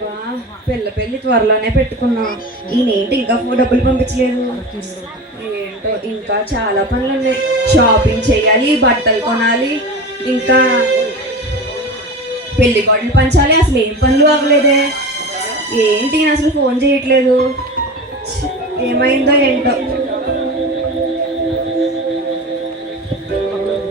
అబ్బా, పెళ్ళి త్వరలోనే పెట్టుకున్నాం. ఈయనేంటి ఇంకా డబ్బులు పంపించలేదు? ఏంటో ఇంకా చాలా పనులు ఉన్నాయి. షాపింగ్ చేయాలి, బట్టలు కొనాలి, ఇంకా పెళ్లి కార్డులు పంచాలి. అసలు ఏం పనులు అవ్వలేదే. ఏంటి ఈయన అసలు ఫోన్ చేయట్లేదు? ఏమైందో ఏంటో.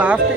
లాస్ట్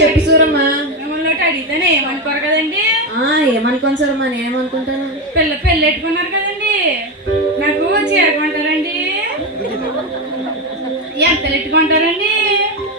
చెప్పి సూరమ్మా. మిమ్మల్ని అడిగితేనే ఏమనుకోరు కదండి? ఏమనుకోను సూరమ్మా, నేనేమనుకుంటాను? పెళ్ళెట్టుకున్నారు కదండి, నాకు చీర కొంటారండి? ఎంత ఎట్టుకుంటారండి?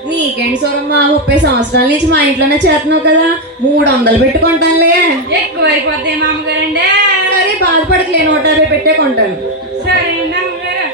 నీకేంటి సూరమ్మా, 30 సంవత్సరాల నుంచి మా ఇంట్లోనే చేస్తున్నావు కదా, 300 పెట్టుకుంటానులే. ఎక్కువైపోతాయి మామగారండి. సరే బాధపడకలే, 150 పెట్టే కొంటాను. సరేనండి అమ్మగారు.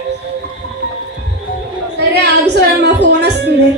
సరే ఆగు సూరమ్మా, ఫోన్ వస్తుంది.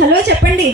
హలో చెప్పండి.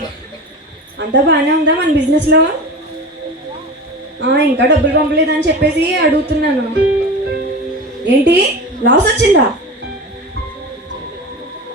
అంతా బాగానే ఉందా మన బిజినెస్లో? ఇంకా డబ్బులు పంపలేదని చెప్పేసి అడుగుతున్నాను. ఏంటి లాస్ వచ్చిందా?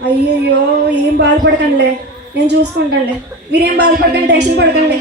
అయ్యయ్యో, ఏం బాధపడకండిలే, నేను చూసుకుంటానులే. మీరేం బాధపడకండి, టెన్షన్ పడకండి,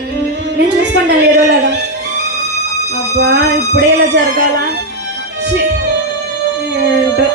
నేను చూసుకుంటాను ఏదోలాగా. అబ్బా, ఇప్పుడే ఇలా జరగాల? ఏంటో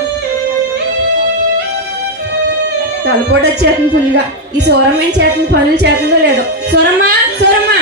తలపోటు వచ్చేస్తుంది ఫుల్గా. ఈ సూరమ్మ ఏం చేస్తుంది, పనులు చేస్తుందో లేదో. సూరమ్మా, సూరమ్మా,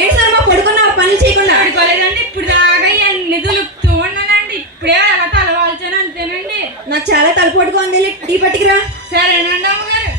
ఏంటి సూరమ్మ పడుకున్నావు పనులు చేయకుండా? పడుకోలేదండి, ఇప్పుడు దాకా ఎన్ని దులుపుతూ ఉన్నానండి. ఇప్పుడే అలా తలవాల్చాను అంతేనండి. నాకు చాలా తలపోటుగా ఉంది, టీ పట్టుకురా. సరేనండి అమ్మగారు.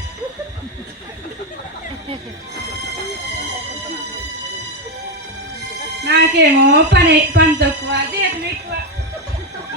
నాకేమో పని తక్కువ, జీతం ఎక్కువ.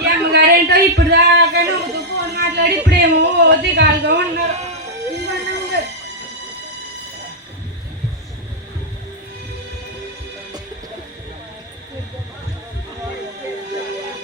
ఈ అమ్మగారు ఏంటో ఇప్పుడు దాకా నవ్వుతూ ఫోన్ మాట్లాడి ఇప్పుడేమో దిగాలుగా ఉన్నారు.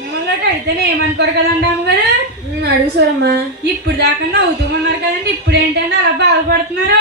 మిమ్మల్ని అడిగితేనే ఏమనుకోరు కదండి అమ్మగారు? అడుగు సూరమ్మా. ఇప్పుడు దాకా నవ్వుతూ ఉన్నారు కదండి, ఇప్పుడు ఏంటంటే అలా బాధపడుతున్నారు?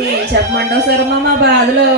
ఏం చెప్పమంటావు సూరమ్మ, మా బాధలో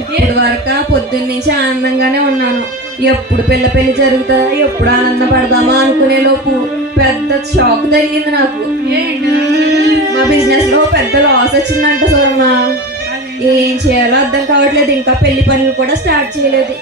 ఇప్పుడు వరకు పొద్దున్నుంచి ఆనందంగానే ఉన్నాను. ఎప్పుడు పెళ్లి జరుగుతా, ఎప్పుడు ఆనందపడదామా అనుకునే లోపు పెద్ద షాక్ తగిలింది నాకు. మా బిజినెస్ లో పెద్ద లాస్ వచ్చిందంట సూరమ్మ. ఏం చేయాలో అర్థం కావట్లేదు. ఇంకా పెళ్లి పనులు కూడా స్టార్ట్ చేయలేదు.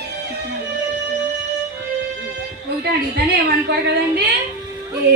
ఒకటి అడిగితేనే ఏమనుకోరు కదండి?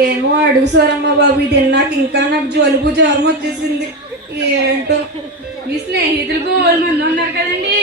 ఏమో అడుగు సూరమ్మ బాబు. ఇది నాకు ఇంకా నాకు జలుబు జ్వరం వచ్చేసింది. ఏంటో. మీ స్నేహితులు బోల్ మంది ఉన్నారు కదండి,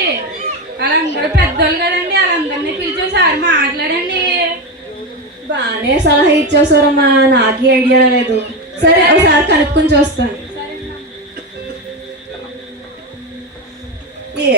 వాళ్ళందరూ పెద్దోళ్ళు కదండి, వాళ్ళందరినీ పిలిచి ఒకసారి మాట్లాడండి. బాగానే సలహా ఇచ్చావు సూరమ్మా, నాకే ఐడియా లేదు. సరే ఒకసారి కనుక్కొని చూస్తాను.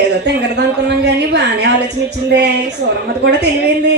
ఏదో తింగరదు అనుకున్నాం కానీ బాగానే ఆలోచన ఇచ్చిందే. సూరమ్మది కూడా తెలివైంది.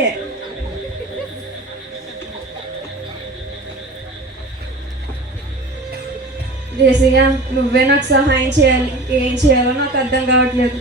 దేశయ్య, నువ్వే నాకు సహాయం చేయాలి. ఏం చేయాలో నాకు అర్థం కావట్లేదు.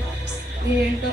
ఏంటో.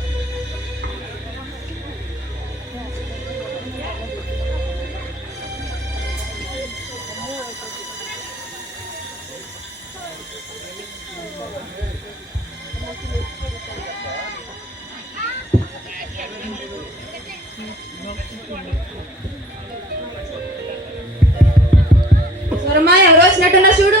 సూరమ్మ, ఎవరు వచ్చినట్టున్నా చూడు.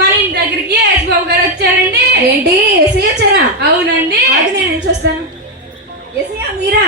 మన ఇంటి దగ్గరికి యేసు బాబు గారు వచ్చారండి. ఏంటి, ఏసీ వచ్చారా? అవునండి. అది నేను ఏం చూస్తాను. ఏసయ్య మీరా?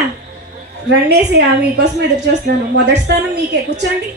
రండి ఏసయ్య, మీకోసం ఎదురు చూస్తున్నాను. మొదటి స్థానం మీకే, కూర్చోండి.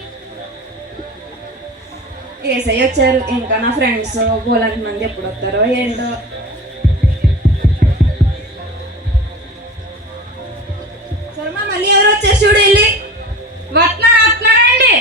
ఏసయ్య వచ్చారు. ఇంకా నా ఫ్రెండ్స్ బోలాంటి మంది ఎప్పుడు వస్తారో ఏంటో. సూరమ్మ, మళ్ళీ ఎవరు వచ్చారు చూడు, వెళ్ళి. వస్తున్నారండి.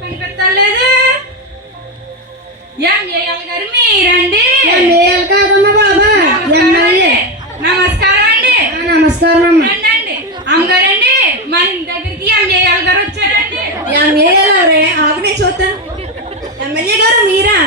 కనిపెట్టలేదు. ఎంఏఎల్ గారు మీరండి? కాదమ్మా బాబా, నమస్కారం అండి. నమస్కారం అమ్మ. అమ్మగారండి, మన ఇంటి దగ్గరికి ఎంఏఎల్ గారు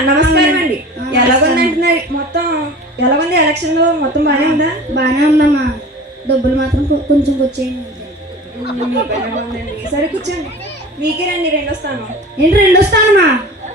నమస్కారం అండి. ఎలాగుందంటున్నారు మొత్తం? ఎలాగుంది ఎలక్షన్ మొత్తం బాగానే ఉందా? బాగానే ఉందమ్మా, డబ్బులు మాత్రం కొంచెం వచ్చేయండి. మీ పని బాగుందండి. సరే కూర్చోండి. మీకే రండి, రెండో స్థానం. ఏంటి రెండో స్థానమా?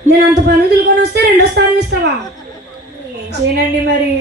నేను అంత పని వదులుకొని వస్తే రెండో స్థానం ఇస్తావా? ఏం చేయనండి మరి,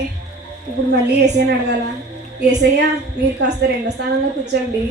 ఇప్పుడు మళ్ళీ ఏసయ్యని అడగాల. ఏసయ్య మీరు కాస్త రెండో స్థానంలో కూర్చోండి.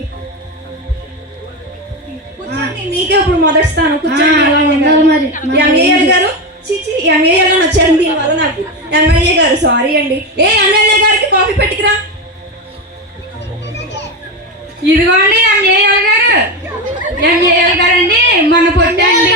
కూర్చోండి, మీకే ఇప్పుడు మొదటి స్థానం. కూర్చోండి. అలా ఉండాలి మరి. ఎంఏఎల్ గారు, చిచి ఎంఏఎల్ అని వచ్చారు దీనివల్ల నాకు. ఎమ్మెల్యే గారు సారీ అండి. ఏ ఎమ్మెల్యే గారికి కాఫీ పెట్టుకురా. ఇదిగోండి ఎంఏఎల్ గారు. ఎంఏఎల్ గారండి మన పొట్టి అండి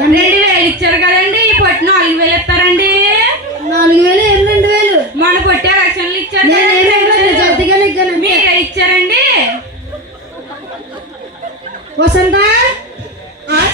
2000 ఇచ్చారు కదండి, ఈ పొట్టి 4000 ఇస్తారండి. 4000 ఏం 2000? మన పొట్టి ఎలక్షన్లు ఇచ్చారు మీరే ఇచ్చారండి. వసంత,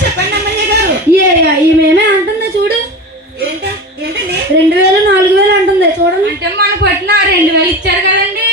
చెప్పండి ఎమ్మెల్యే గారు. ఈమెమే అంటుందా చూడు. ఏంటండి 2000 4000 అంటుంది చూడండి. అంటే మన పొట్టిన 2000 ఇచ్చారు కదండి,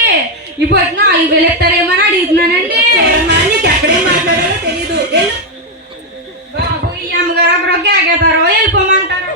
ఈ పొట్టిన 4000 ఇస్తారేమో అని అడుగుతున్నానండి. నీకు ఎక్కడేం మాట్లాడాలో తెలీదు. బాబు ఈ అమ్మగారు అప్పుడు కేకేతారో వెళ్ళిపోమంటారు.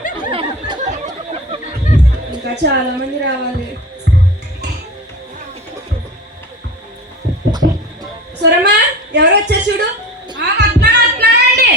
ఇంకా చాలా మంది రావాలి. సురమ్మ ఎవరు వచ్చారు చూడు. వస్తున్నానండి.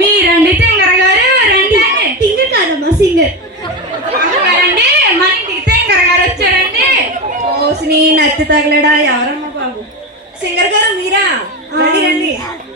మీరండి తింగర గారు, రండి అండి. సింగర్ కాదమ్మా, సింగర్. అమ్మగారండి మన ఇంటికి తింగర గారు వచ్చారండి. ఓసిని నత్తి తగలడా ఎవరమ్మా బాబు? సింగర్ గారు మీరా? రండి రండి.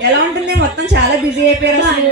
ఎలా ఉంటుంది? మొత్తం చాలా బిజీ అయిపోయారు అసలు.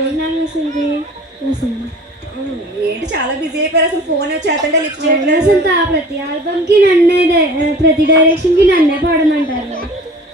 ఏంటి చాలా బిజీ అయిపోయారు అసలు? ఫోన్ చేస్తుంటే లిఫ్ట్ చేయట్లేదు. వసంత, ప్రతి ఆల్బమ్ కి నన్నే ప్రతి డైరెక్షన్ కి నన్నే పాడమంటారు.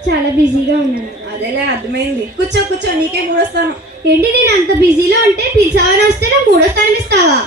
చాలా బిజీగా ఉన్నాను. అదేలే అర్థమైంది. కూర్చో కూర్చో, నీకే మూడు వస్తాను. ఏంటి నేను అంత బిజీలో ఉంటే పిలిచావని వస్తే నాకు మూడో స్థానం ఇస్తావా?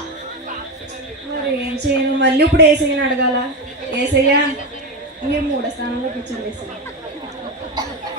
మరి ఏం చేయను, మళ్ళీ ఇప్పుడు ఏసయ్యని అడగాల. ఏసయ్యా మీరు మూడో స్థానంలో కూర్చోండి. ఏసయ్య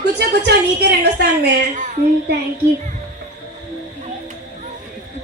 కూర్చో కూర్చో, నీకే రెండో స్థానమే. Thank you.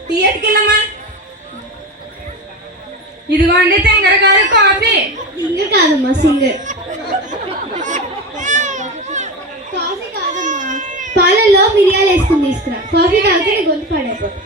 థియేటర్కి వెళ్ళమ్మా. ఇదిగోండి తింగర గారు కాఫీ. సింగర్ కాదమ్మా, సింగర్. కాఫీ కాదమ్మా, పాలల్లో మిరియాలు వేసుకుని తీసుకురా. కాఫీ తాగితే నీ గొంతు పాడైపోతుంది.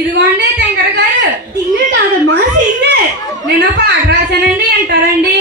ఇదిగోండి తింగర గారు. సింగర్ కాదమ్మా, సింగర్. నేను పాట రాశానండి, అంటారండి.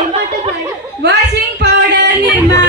ఏం పాట పాడు? వాషింగ్ పౌడర్ నిర్మా,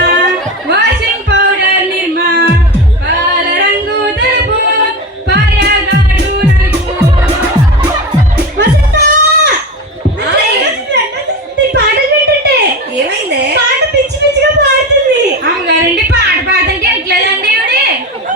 వాషింగ్ పౌడర్ నిర్మా, పాల రంగు తెలుపు, పాయగాడు నలుపు. వసంత, పాటలు వింటుంటే ఏమైందే? పాట పిచ్చి పిచ్చిగా పాడుతుంది. అమ్మగారండి పాట పాడుతుంటే ఎట్లేదండి ఇవిడి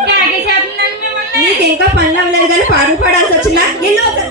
కేకేసేస్తుందండి మిమ్మల్ని. నీకు ఇంకా పనులు అవ్వలేదు కానీ పాటలు పాడాల్సి వచ్చిందా?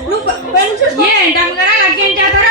నువ్వు పని చూసుకో. ఏంటి అమ్మగారు అలాగేంటారు?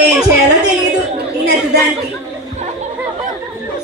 ఏం చేయాలో తెలియదు ఈ నెత్తిదానికి.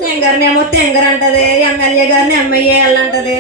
సింగర్ని ఏమో తెంగర్ అంటది, ఎమ్మెల్యే గారిని ఎమ్మెల్యే అంటది.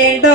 ఏంటో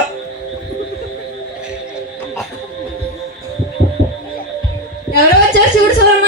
ఎవరో వచ్చారు చూడు సురమ్మ.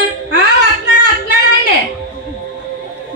వస్తున్నానండి.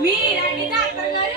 మీరండి డాక్టర్ గారు.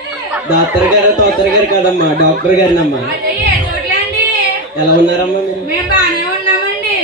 డాక్టర్ గారు తోత్తర్ గారు కదమ్మా, డాక్టర్ గారినమ్మా. అదే ఏ చోట్లండి. ఎలా ఉన్నారమ్మా మీరు? మేము బాగానే ఉన్నామండి.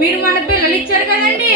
మీరు మన పిల్లలు ఇచ్చారు కదండి,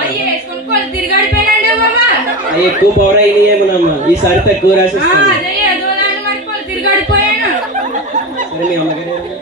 అవి వేసుకొని కొలు తిరిగాడిపోయినండి బాబా. అవి ఎక్కువ పవర్ అయినాయి ఏమోనమ్మా, ఈసారి తక్కువ రాసిస్తాను. అదే ఏదో దాన్ని మరి కొలు తిరిగాడిపోయాను. సరే మీ అమ్మగారు ఎవరు?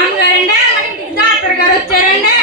అమ్మగారండి మన ఇంటికి డాక్టర్ గారు వచ్చారండి.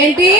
ఏంటి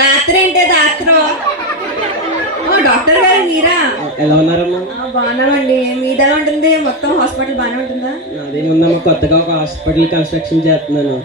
డాక్టర్? ఏంటే డాక్టర్? డాక్టర్ గారు మీరా? ఎలా ఉన్నారమ్మా? బాగున్నామండి. మీది ఎలా ఉంటుంది? మొత్తం హాస్పిటల్ బాగానే ఉంటుందా? అదేముందమ్మా, కొత్తగా ఒక హాస్పిటల్ కన్స్ట్రక్షన్ చేస్తున్నాను.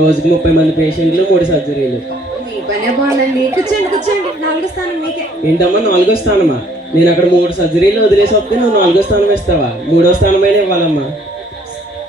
రోజుకి 30 మంది పేషెంట్లు, 3 సర్జరీలు. మీ పనే బాగుందండి. కూర్చోండి కూర్చోండి, నాలుగో స్థానం మీకే. ఏంటమ్మా 4వ స్థానమా? నేను అక్కడ 3 సర్జరీలు వదిలేసి వస్తే నువ్వు 4వ స్థానం ఇస్తావా? 3వ స్థానమైనా ఇవ్వాలమ్మా.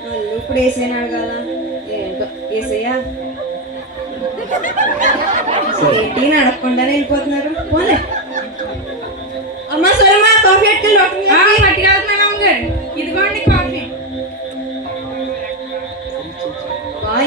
మళ్ళీ ఇప్పుడు ఏసైనా అడగాల. ఏంటో ఏసయ్యా ఏంటి నడకుండానే వెళ్ళిపోతున్నారు. పోలే అమ్మా సురమ్మ, కాఫీ అట్టుకెళ్ళి డాక్టర్ పట్టుకెళ్తున్నాను అమ్మగారు. ఇదిగోండి కాఫీ.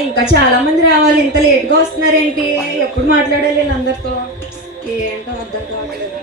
ఇంకా చాలా మంది రావాలి. ఇంత లేట్ గా వస్తున్నారేంటి? ఎప్పుడు మాట్లాడాలి వీళ్ళందరితో? ఏంటో అర్థం కావట్లేదు.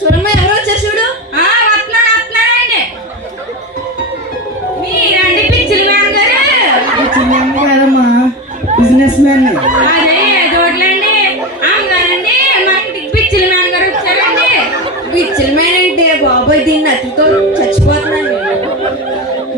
సురమ్మ ఎవరు వచ్చారు చూడు. వస్తున్నానండి. మీరండి పిచ్చిలు మ్యాన్ గారు. కాదమ్మా, బిజినెస్ మ్యాన్. అదే ఏ చోట్లండి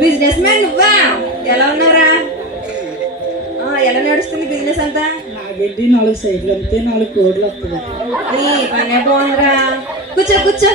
బిజినెస్ మ్యాన్ నువ్వా? ఎలా ఉన్నారా? ఎలా నడుస్తుంది బిజినెస్ అంతా? నాకేంటి 4 సైట్లు అమ్మితే 4 కోట్లు వస్తుంది. నీ పనే బాగుందిరా. కూర్చో కూర్చో,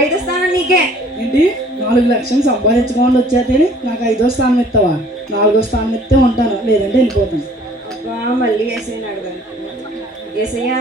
5వ స్థానం నీకే. ఏంటి 4 లక్షలు సంపాదించుకోండి వచ్చేతే నాకు 5వ స్థానం ఇస్తావా? 4వ స్థానం ఇస్తే ఉంటాను, లేదంటే వెళ్ళిపోతాను. అబ్బా మళ్ళీ ఏసయ్యని అడగాలి. ఏసయ్యా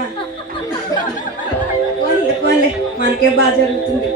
పోన్లే పోన్లే, మనకే బాగా జరుగుతుంది.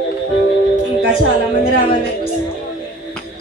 ఇంకా చాలా మంది రావాలి.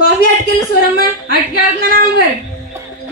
కాఫీ అటుకెళ్ళు సూరమ్మ. అట్టుకెళ్తున్నాను అమ్మగారు.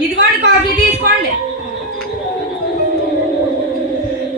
ఇదిగోండి కాఫీ తీసుకోండి.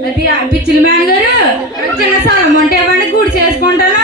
అది పిచ్చిల మ్యాన్ గారు, నాకు చిన్న స్థలం ఉంటే ఇవ్వండి, గుడి చేసుకుంటాను.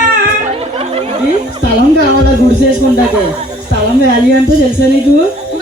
ఏంటి స్థలం కావాలా గుడి చేసుకుంటాకే? స్థలం వాల్యూ ఎంతో తెలుసా నీకు?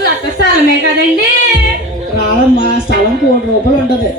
లక్ష స్థలమే కదండి. రాదమ్మా, స్థలం 1 కోటి రూపాయలు ఉంటది.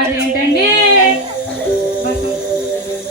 అదేంటండి?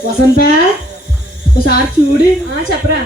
వసంత ఒకసారి చూడి. చెప్పరా.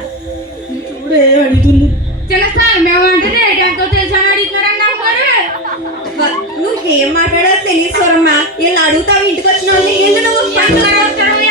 చూడు ఏం అడుగుతుంది. చిన్న స్థలం ఏమంటే రేట్ ఎంతో తెలుసా అని అడుగుతున్నారండి అమ్మగారు. నువ్వేం మాట్లాడో తెలియదు సూరమ్మ. వీళ్ళు అడుగుతావు ఇంటికి వచ్చిన వాళ్ళని. ఏంటి నువ్వు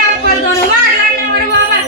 అప్పలతోనూ మాట్లాడినవారు బాబా,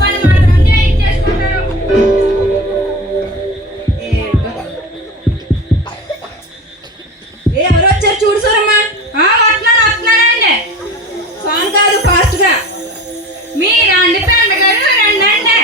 వాళ్ళు మాత్రం చేయించేసుకుంటారు. ఏంటో. ఎవరు వచ్చారు చూడు సూరమ్మ. వస్తున్నానండి. సాంగ్ కాదు, ఫాస్ట్ గా. మీరండి పెండ గారు, రండి.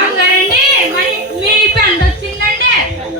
అమ్మగారండి, మరి మీ పెండ వచ్చిందండి.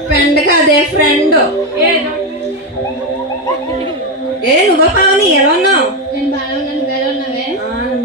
ఫ్రెండ్ కాదే, ఫ్రెండ్. ఏదో నువ్వు పావని ఎలా ఉన్నావు? నేను బాగా ఉన్నాను, నువ్వెలా ఉన్నావే?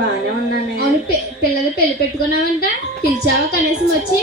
బాగానే ఉన్నానే. అవును, పిల్లలు పెళ్లి పెట్టుకున్నావంట, పిలిచావా కనీసం వచ్చి?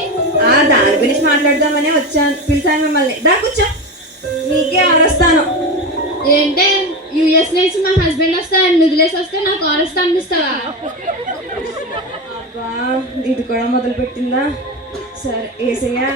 దాని గురించి మాట్లాడదామనే వచ్చాను, పిలిచాను మిమ్మల్ని. దా కూర్చో, నీకే అవరస్తాను. ఏంటే యుఎస్ నుంచి మా హస్బెండ్ వస్తాను వదిలేసి వస్తే నాకు ఆరస్తా అనిపిస్తావా? అబ్బా ఇది కూడా మొదలు పెట్టిందా? సరే ఏసయ్యా,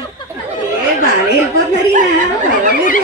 బాగానే వెళ్ళిపోతున్నారు ఈయన, పర్వాలేదు.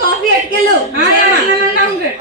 కాఫీ అట్టుకెళ్ళు. అమ్మగారు,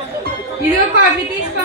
ఇదిగో కాఫీ తీసుకో.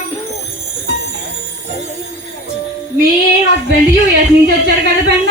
మీ హస్బెండ్ యూఎస్ నుంచి వచ్చారు కదా పెండ,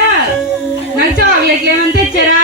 నాకు చాక్లెట్లు ఏమైనా తెచ్చారా?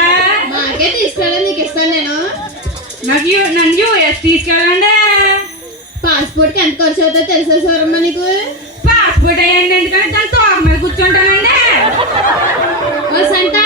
మాకే తీసుకెళ్ళా, నీకు ఇస్తాను నేను. నన్ను యూఎస్ తీసుకెళ్ళండి. పాస్పోర్ట్కి ఎంత ఖర్చు అవుతుందో తెలుసా సూరమ్మ నీకు? పాస్పోర్ట్ అయ్యండి, ఎందుకంటే దాని తోక మీద కూర్చుంటానండి. వసంత,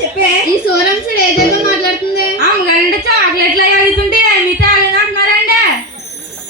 చెప్పే. ఈ సూరమ్మ సైడ్ ఏదేదో మాట్లాడుతుంది. అమ్మగారంటే చాక్లెట్లు అవి అడుగుతుంటే ఏమి తాళని అంటున్నారండి.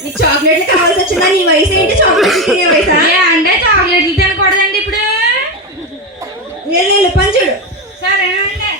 నీకు చాక్లెట్లు కావాల్సి వచ్చిందా? నీ వయసు ఏంటి చాక్లెట్లు తినే వయసా? అంటే చాక్లెట్లు తినకూడదండి ఇప్పుడు. వెళ్ళు పంచుడు. సరేనండి.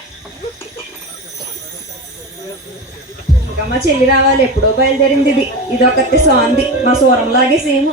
ఇంకా మా చెల్లి రావాలి, ఎప్పుడో బయలుదేరింది. ఇది ఒకటి సాంది, మా సూరం లాగే సేమ్.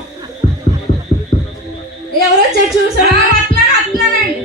ఎవరు వచ్చారు చూసా? వస్తున్నానండి.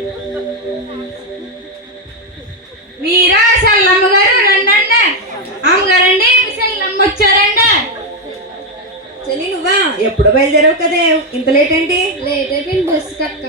మీరా సెల్లమ్మ గారు, రండి. అమ్మగారండి, మీ సెల్లమ్మ వచ్చారండి. చెల్లి నువ్వా? ఎప్పుడో బయలుదేరావు కదే, ఇంత లేట్ ఏంటి? లేట్ అయిపోయింది బస్సు కక్క,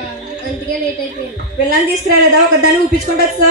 అందుకే లేట్ అయిపోయింది. పిల్లల్ని తీసుకురాలేదా? ఒకదాన్ని ఊపించుకుంటూ వస్తా.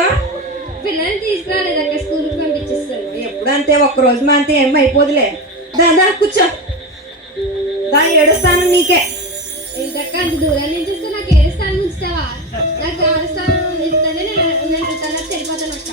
పిల్లల్ని తీసుకురాలేదు అక్క, స్కూల్కి పంపించేస్తాను. ఎప్పుడు అంతే, ఒక్కరోజు మా అంతే ఏం అయిపోదులే. దా కూర్చో. దా 7వ స్థానం నీకే. ఏంటక్క అంత దూరం నుంచి వస్తే నాకు ఏ స్థానం ఉంచుతావా? నాకు ఆరు స్థానం ఇస్తానే నేను తర్వాత వెళ్ళిపోతాను అక్క.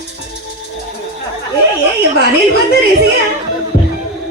బాగా వెళ్ళిపోతారు ఏసయ్యా.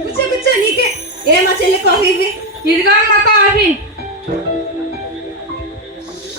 కూర్చో నీకే. మా చెల్లి కాఫీ ఇవి. ఇదిగో మా కాఫీ.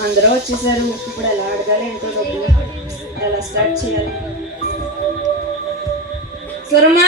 అందరూ వచ్చేసారు, ఇప్పుడు ఎలా అడగాలి ఏంటో డబ్బులు, ఎలా స్టార్ట్ చేయాలి? సురమ్మా,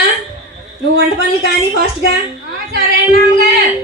నువ్వు వంట పనులు కానీ ఫాస్ట్ గా. సరే అమ్మగారు.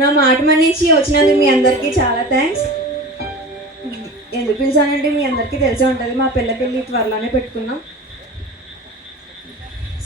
నా మాట మన్నించి వచ్చినందుకు మీ అందరికీ చాలా థ్యాంక్స్. ఎందుకు పిలిచానంటే మీ అందరికీ తెలిసే ఉంటుంది, మా పెళ్ళి త్వరలోనే పెట్టుకున్నాం.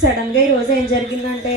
సడన్గా ఈరోజు ఏం జరిగిందంటే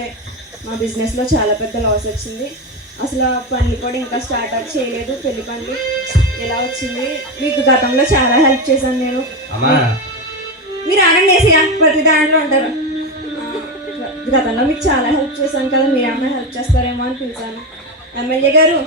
మా బిజినెస్లో చాలా పెద్ద లాస్ వచ్చింది. అసలు ఆ పనులు కూడా ఇంకా స్టార్ట్ చేయలేదు, పెళ్లి పనులు ఎలా వచ్చింది. మీకు గతంలో చాలా హెల్ప్ చేశాను నేను. మీరు ఆగండి వేసియా, ప్రతి దాంట్లో ఉంటారు. గతంలో మీకు చాలా హెల్ప్ చేశాను కదా, మీరేమన్నా హెల్ప్ చేస్తారేమో అని పిలిచాను. ఎమ్మెల్యే గారు,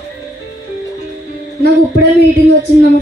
నాకు ఇప్పుడే మీటింగ్ వచ్చిందమ్మ,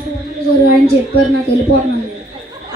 ఫోన్ ఆయన చెప్పారు, నాకు వెళ్ళిపోతున్నాను.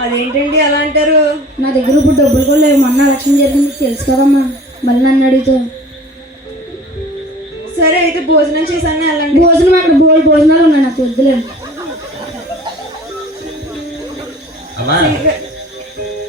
అదేంటండి అలా అంటారు? నా దగ్గర ఇప్పుడు డబ్బులు కూడా లేవు, మొన్న ఎలక్షన్ జరిగింది తెలుసు కదమ్మా, మళ్ళీ నన్ను అడిగితే. సరే అయితే భోజనం చేశాను, వెళ్ళండి. భోజనం అక్కడ భోజనాలు ఉన్నాయి, నాకు వద్దులేండి.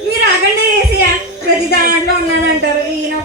మీరు ఆగండి వేసియా, ప్రతి దాంట్లో ఉన్నానంటారు. ఈయన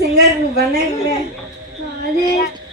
సింగర్ నువ్వనే. అదే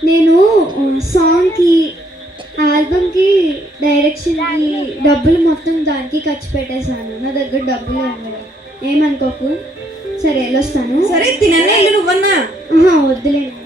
నేను సాంగ్కి ఆల్బమ్కి డైరెక్షన్కి డబ్బులు మొత్తం దానికి ఖర్చు పెట్టేశాను. నా దగ్గర డబ్బులు ఇవ్వలేదు, ఏమనుకోకు. సరే వెళ్ళొస్తాను. సరే తిననే ఇల్లు నువ్వన్నా. వద్దులేండి.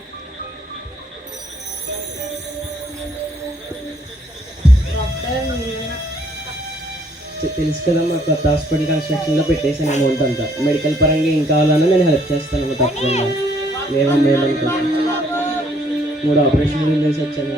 తెలుసు కదమ్మా, కొత్త హాస్పిటల్ కన్స్ట్రక్షన్లో పెట్టేసాను అమౌంట్ అంతా. మెడికల్ పరంగా ఏం కావాలన్నా నేను హెల్ప్ చేస్తాను తప్పకుండా. లేదమ్మా ఏమనుకో. 3 ఆపరేషన్లు చేసి వచ్చాను.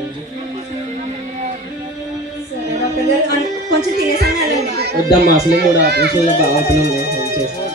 సరే డాక్టర్ గారు కొంచెం తినేసాను వెళ్ళండి. వద్దమ్మా, అసలు 3 ఆపరేషన్లు బాగా అవుతున్నాను. హెల్ప్ చేస్తాను.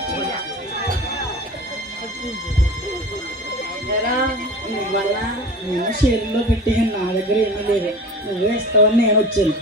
నువ్వన్నా నేను షేర్లో పెట్టేసాను, నా దగ్గర ఏమీ లేదు. నువ్వే ఇస్తావని నేను వచ్చాను.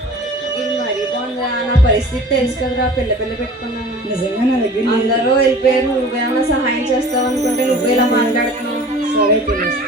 ఇది మరీ బాగుందిరా. నా పరిస్థితి తెలుసు కదరా, పిల్ల పెట్టుకున్నాను. నిజంగా నా దగ్గర లేదు. అందరూ వెళ్ళిపోయారు, నువ్వేమన్నా సహాయం చేస్తావు అనుకుంటే నువ్వు ఇలా మాట్లాడుతున్నావు. సరే తెలుసు.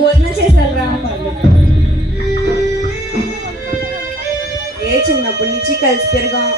భోజనం చేశారా? పర్లేదు. ఏ చిన్నప్పటి నుంచి కలిసి పెరిగాం,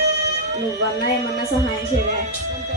నువ్వన్నా ఏమన్నా సహాయం చేయలే.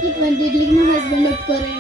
ఇటువంటికి మా హస్బెండ్ ఒప్పుకోరే.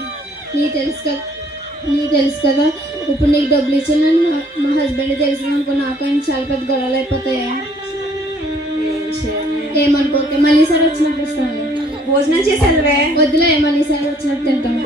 నీకు తెలుసు కదా ఇప్పుడు నీకు డబ్బులు ఇచ్చానని మా హస్బెండ్ తెలిసింది అనుకో, నాకు ఆయన చాలా పెద్ద గొడవలు అయిపోతాయి. ఏం చేయను. ఏమనుకోకే, మళ్ళీ సార్ వచ్చినప్పుడు ఇస్తాను. భోజనం చేసేవే. వద్దులే, మళ్ళీ సార్ వచ్చినప్పుడు తింటాను.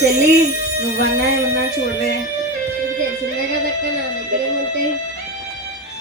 చెల్లి నువ్వన్నా ఏమన్నా చూడవే. నీకు తెలిసిందే కదక్క, నా దగ్గర ఏముంటాయి.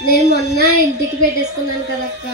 నేను మొన్న ఇంటికి పెట్టేసుకున్నాను కదక్క,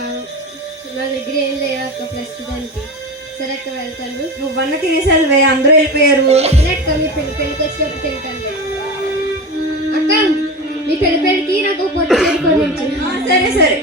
నా దగ్గర ఏం లేదక్క ప్రస్తుతానికి. సరే అక్క వెళ్తాను. నువ్వన్నా తినేసేవే, అందరూ వెళ్ళిపోయారు. అక్క మీ పెళ్ళికి వచ్చినప్పుడు తింటాను. అక్క మీ పెళ్ళికి నాకు పొట్టు చేరుకోవచ్చు. సరే సరే.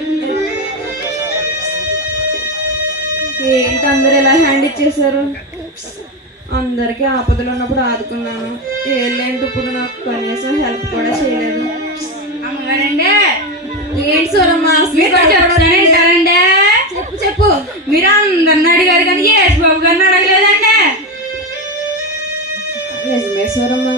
ఏంటి అందరు ఎలా హ్యాండ్ ఇచ్చేసారు? అందరికీ ఆపదలు ఉన్నప్పుడు ఆదుకున్నాను, ఏంటి ఇప్పుడు నాకు కనీసం హెల్ప్ కూడా చేయలేదు. అమ్మగారండి, ఏంటి సూరమ్మ చెప్తానంటారండి. చెప్పు చెప్పు. మీరు అందరిని అడిగారు కానీ యేసు బాబు గారిని అడగలేదండి. నిజమే సూరమ్మ,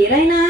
ఏరైనా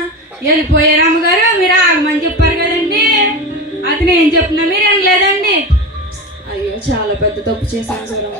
వెళ్ళిపోయారు అమ్మగారు. మీరు ఆగమని చెప్పారు కదండి, అతను ఏం చెప్పినా మీరు వినలేదండి. అయ్యో చాలా పెద్ద తప్పు చేశాను సూరమ్మ.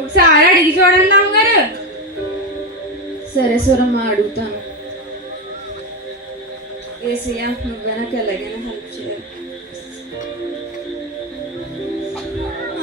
ఒకసారి అడిగి చూడండి అమ్మగారు. సరే సూరమ్మ, అడుగుతాను. ఏసయ్యా నువ్వే నాకు ఎలాగైనా హెల్ప్ చేయాలి.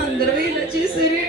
అందరూ ఇలా చేశారు,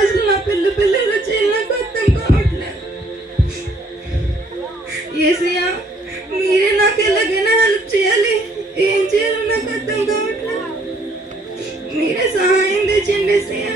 అసలు నా పిల్ల ఇలా చేయాలి నాకు అర్థం కావట్లేదు. ఏసయ్యా మీరే నాకు ఎలాగైనా హెల్ప్ చేయాలి. ఏం చేయాలో నాకు అర్థం కావట్లేదు. మీరే సహాయం తెచ్చండి ఏసయ్యా.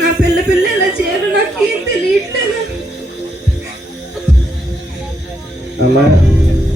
నా పిల్ల ఎలా చేయాలో నాకు ఏం తెలియట్లేదు. అమ్మా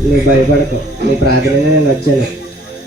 నువ్వు భయపడకు, నీ ప్రార్థనగా నేను వచ్చాను.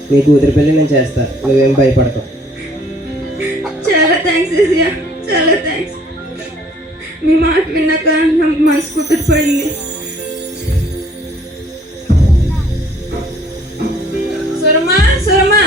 నీ కూతురి పెళ్ళి నేను చేస్తా, నువ్వేం భయపడకు. చాలా థ్యాంక్స్ ఏసయ్యా, చాలా థ్యాంక్స్. మీ మాట విన్నాక నా మనసు కుదురుపడింది. సురమా సురమా,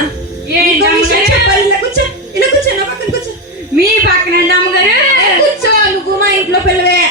చెప్పాలి. ఇలా కూర్చో, ఇలా కూర్చో, నా పక్కన కూర్చో. మీ పక్కనండి అమ్మగారు. కూర్చో, నువ్వు మా ఇంట్లో పిల్లవే.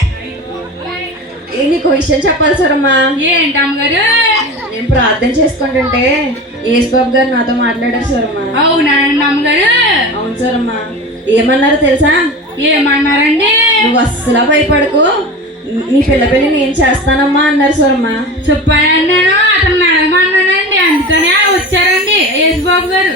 నీకు విషయం చెప్పాలి సూరమ్మా. ఏంటి అమ్మగారు? నేను ప్రార్థన చేసుకుంటుంటే యేసుబాబు గారు నాతో మాట్లాడారు సూరమ్మా. అవునండి అమ్మగారు. అవును సూరమ్మా. ఏమన్నారో తెలుసా? ఏమన్నారండి? నువ్వు అస్సలు భయపడకు, నీ పెళ్ళి నేను చేస్తానమ్మా అన్నారు సూరమ్మా. చెప్పానండి, నేను అతను అడగమన్నానండి, అందుకనే వచ్చారండి యేసుబాబు గారు.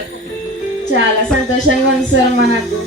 చాలా సంతోషంగా ఉంది సూరమ్మా. నాకు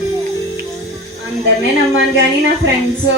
అందరినీ నమ్మాను కానీ నా ఫ్రెండ్స్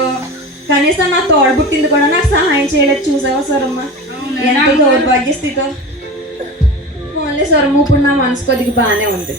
కనీసం నా తోడబుట్టింది కూడా నాకు సహాయం చేయలేదు. చూసావా సూరమ్మ ఎంత దౌర్భాగ్య స్థితో. ఓన్లీ సూరమ్మ ఇప్పుడు నా మనసు కొద్దిగా బాగానే ఉంది.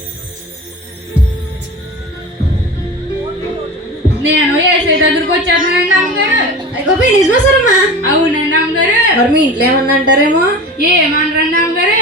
నేను ఏసే దగ్గరకు వచ్చానండి అమ్మగారు. అయిపోయి నిజమా సూరమ్మ? అవునండి అమ్మగారు. మరి మీ ఇంట్లో ఏమన్నా అంటారేమో. ఏమనరండి అమ్మగారు.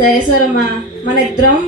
సరే సూరమ్మ, మన ఇద్దరం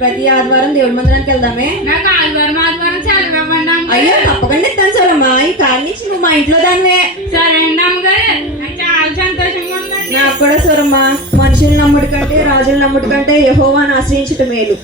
ప్రతి ఆదివారం దేవుడి మందిరానికి వెళ్దామే. నాకు ఆదివారం సెలవు ఇవ్వండి అమ్మగారు. అయ్యో తప్పకుండా ఇస్తాను సూరమ్మ, ఈ కాడి నుంచి నువ్వు మా ఇంట్లో దానివే. సరే అండి అమ్మగారు, నాకు చాలా సంతోషంగా ఉందండి. నాకు కూడా సూరమ్మ, మనుషులు నమ్ముడు కంటే రాజులు నమ్ముడు కంటే యెహోవాను ఆశ్రయించుట మేలు.